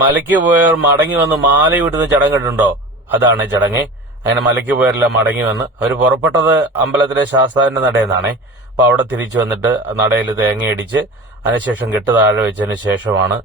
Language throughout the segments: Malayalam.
മലയ്ക്ക് പോയവർ മടങ്ങി വന്ന് മാല വിടുന്ന ചടങ്ങ് കണ്ടിട്ടുണ്ടോ? അതാണ് ചടങ്ങ്. അങ്ങനെ മലയ്ക്ക് പോയവരെല്ലാം മടങ്ങി വന്ന് അവർ പുറപ്പെട്ടത് അമ്പലത്തിലെ ശാസ്താവിന്റെ നടയെന്നാണേ. അപ്പൊ അവിടെ തിരിച്ചു വന്നിട്ട് നടയിൽ തേങ്ങയടിച്ച് അതിനുശേഷം കെട്ട് താഴെ വെച്ചതിന് ശേഷമാണ്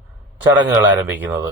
ചടങ്ങുകൾ ആരംഭിക്കുന്നത്.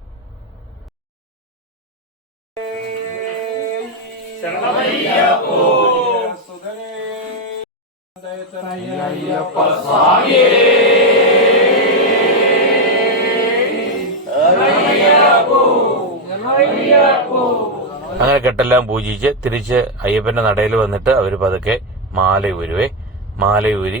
അങ്ങനെ കെട്ടെല്ലാം പൂജിച്ച് തിരിച്ച് അയ്യപ്പന്റെ നടയിൽ വന്നിട്ട് അവർ പതുക്കെ മാല ഊരി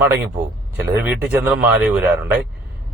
മടങ്ങിപ്പോകും. ചിലർ വീട്ടിൽ ചെന്നാലും മാല ഊരാറുണ്ടേ.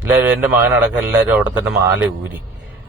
എല്ലാവരും എന്റെ മകനടക്കം എല്ലാവരും അവിടെ തന്നെ മാല ഊരി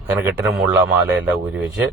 അങ്ങനെ കെട്ടിന് മുകളിൽ ആ മാലയെല്ലാം ഊരി വെച്ച്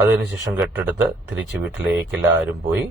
അതിനുശേഷം കെട്ടെടുത്ത് തിരിച്ച് വീട്ടിലേക്ക് എല്ലാവരും പോയി.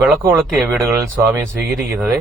വിളക്ക് കൊളുത്തിയ വീടുകളിൽ സ്വാമിയെ സ്വീകരിക്കുന്നത്.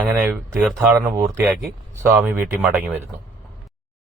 അങ്ങനെ തീർത്ഥാടനം പൂർത്തിയാക്കി സ്വാമി വീട്ടിൽ മടങ്ങി വരുന്നു.